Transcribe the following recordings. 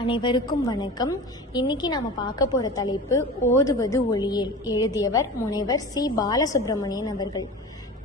அனைவருக்கும் வணக்கம். இன்னைக்கு நாம பார்க்க போற தலைப்பு ஓதுவது ஒளியேல். எழுதியவர் முனைவர் சி பாலசுப்ரமணியன் அவர்கள்.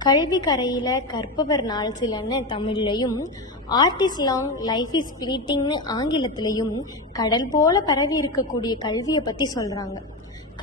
கல்வி கரையில கற்பவர் நாள் சிலன்னு தமிழ்லையும், art is long life is ஃப்ளீட்டிங்னு ஆங்கிலத்திலையும் கடல் போல பரவி இருக்கக்கூடிய கல்வியை பத்தி சொல்றாங்க.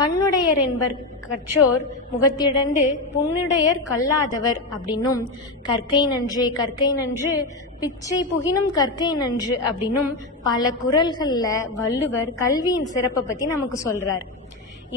கண்ணுடையர் என்பர் கற்றோர் முகத்திடந்து புண்ணுடையர் கல்லாதவர் அப்படின்னும், கற்கை நன்றே கற்கை நன்று பிச்சை புகினும் கற்கை நன்று அப்படின்னும் பல குறள்கள்ல வள்ளுவர் கல்வியின் சிறப்பை பத்தி நமக்கு சொல்றார்.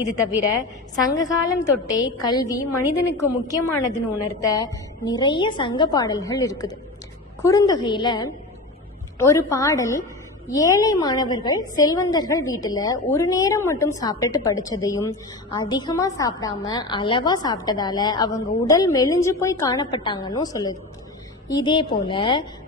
இது தவிர சங்ககாலம் தொட்டே கல்வி மனிதனுக்கு முக்கியமானதுன்னு உணர்த்த நிறைய சங்க பாடல்கள் இருக்குது. குறுந்தொகையில ஒரு பாடல் ஏழை மாணவர்கள் செல்வந்தர்கள் வீட்டுல ஒரு நேரம் மட்டும் சாப்பிட்டுட்டு படிச்சதையும், அதிகமா சாப்பிடாம அளவா சாப்பிட்டதால அவங்க உடல் மெலிஞ்சு போய் காணப்பட்டாங்கன்னு சொல்லுது. இதே போல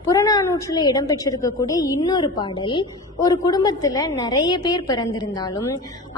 புறநானூற்றுல இடம்பெற்றிருக்கக்கூடிய இன்னொரு பாடல், ஒரு குடும்பத்துல நிறைய பேர் பிறந்திருந்தாலும்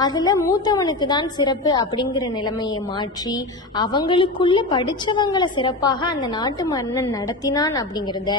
அதுல மூத்தவனுக்கு தான் சிறப்பு அப்படிங்கிற நிலைமையை மாற்றி அவங்களுக்குள்ள படிச்சவங்களை சிறப்பாக அந்த நாட்டு மன்னன் நடத்தினான் அப்படிங்கிறத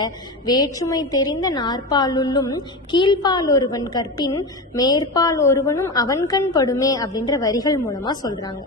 வேற்றுமை தெரிந்த நாற்பாலுள்ளும் கீழ்பால் ஒருவன் கற்பின் மேற்பால் ஒருவனும் அவன் கண் படுமே அப்படின்ற வரிகள் மூலமா சொல்றாங்க.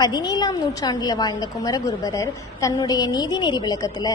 17ஆம் நூற்றாண்டில் வாழ்ந்த குமரகுருபரர் தன்னுடைய நீதிநெறி விளக்கத்துல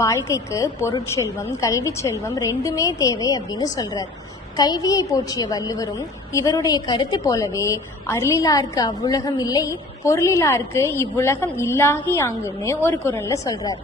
வாழ்க்கைக்கு பொருட்செல்வம் கல்வி செல்வம் ரெண்டுமே தேவை அப்படின்னு சொல்றார். கல்வியை போற்றிய வள்ளுவரும் இவருடைய கருத்து போலவே அருளிலாருக்கு அவ்வுலகம் இல்லை, பொருளிலாருக்கு இவ்வுலகம் இல்லாகி ஆங்குன்னு ஒரு குறள்ல சொல்றார்.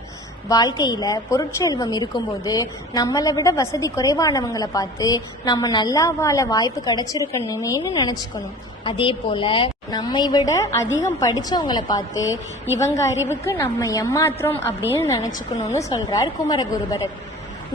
வாழ்க்கையில பொருட்செல்வம் இருக்கும்போது நம்மளை விட வசதி குறைவானவங்களை பார்த்து நம்ம நல்லா வாழ வாய்ப்பு கிடைச்சிருக்கணுமேனு நினைச்சுக்கணும். அதே போல நம்மை விட அதிகம் படிச்சவங்களை பார்த்து இவங்க அறிவுக்கு நம்ம ஏமாத்திரம் அப்படின்னு நினைச்சுக்கணும்னு சொல்றார் குமரகுருபரர்.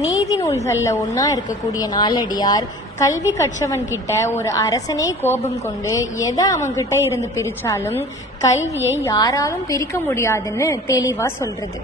நீதி நூல்கள்ல ஒன்னா இருக்கக்கூடிய நாலடியார் கல்வி கற்றவன் கிட்ட ஒரு அரசனே கோபம் கொண்டு எதை அவன்கிட்ட இருந்து பிரிச்சாலும் கல்வியை யாராலும் பிரிக்க முடியாதுன்னு தெளிவா சொல்றது.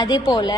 அதே போல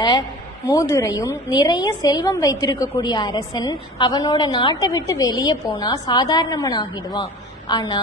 மூதுரையும் நிறைய செல்வம் வைத்திருக்கக்கூடிய அரசன் அவனோட நாட்டை விட்டு வெளியே போனா சாதாரணமனாகிடுவான். ஆனா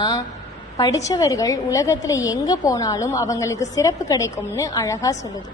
படிச்சவர்கள் உலகத்துல எங்க போனாலும் அவங்களுக்கு சிறப்பு கிடைக்கும்னு அழகா சொல்லுது.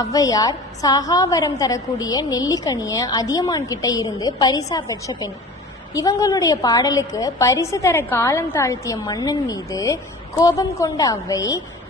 ஔவையார் சாகாவரம் தரக்கூடிய நெல்லிக்கனிய அதியமான் கிட்ட இருந்து பரிசா பெற்ற பெண். இவங்களுடைய பாடலுக்கு பரிசு தர காலம் தாழ்த்திய மன்னன் மீது கோபம் கொண்ட அவ்வை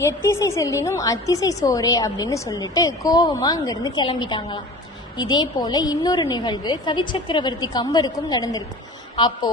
எத்திசை செல்லினும் அத்திசை சோரே அப்படின்னு சொல்லிட்டு கோபமா அங்கிருந்து கிளம்பிட்டாங்களாம். இதே போல இன்னொரு நிகழ்வு கவிச்சக்கரவர்த்தி கம்பருக்கும் நடந்திருக்கு. அப்போ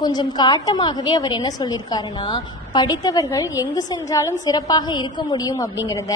கொஞ்சம் காட்டமாகவே அவர் என்ன சொல்லியிருக்காருன்னா, படித்தவர்கள் எங்கு சென்றாலும் சிறப்பாக இருக்க முடியும் அப்படிங்கிறத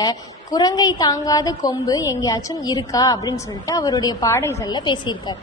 குரங்கை தாங்காத கொம்பு எங்கேயாச்சும் இருக்கா அப்படின்னு சொல்லிட்டு அவருடைய பாடல்கள்ல பேசியிருக்கார்.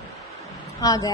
ஆக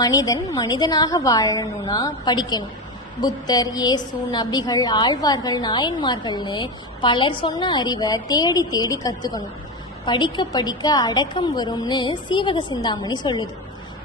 மனிதன் மனிதனாக வாழணும்னா படிக்கணும். புத்தர், இயேசு, நபிகள், ஆழ்வார்கள், நாயன்மார்கள்னு பலர் சொன்ன அறிவை தேடி தேடி கற்றுக்கணும். படிக்க படிக்க அடக்கம் வரும்னு சீவக சிந்தாமணி சொல்லுது.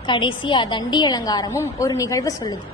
கடைசியா தண்டி அலங்காரமும் ஒரு நிகழ்வை சொல்லுது.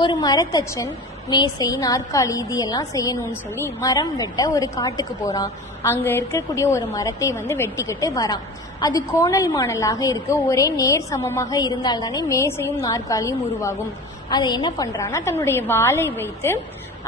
ஒரு மரத்தச்சன் மேசை நாற்காலி இது எல்லாம் செய்யணும்னு சொல்லி மரம் வெட்ட ஒரு காட்டுக்கு போறான். அங்க இருக்கக்கூடிய ஒரு மரத்தை வெட்டிக்கிட்டு வரான். அது கோணல் மாணலாக இருக்கு. ஒரே நேர் சமமாக இருந்தால் தானே மேசையும் நாற்காலியும் உருவாகும். அதை என்ன பண்றான்னா தன்னுடைய வாளை வைத்து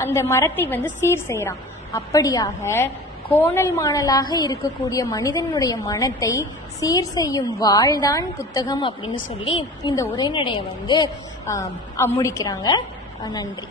அந்த மரத்தை சீர் செய்யறான். அப்படியாக கோணல் மாணலாக இருக்கக்கூடிய மனிதனுடைய மனத்தை சீர் செய்யும் வாழ்தான் புத்தகம் அப்படின்னு சொல்லி இந்த உரைநடையை முடிக்கிறாங்க. நன்றி.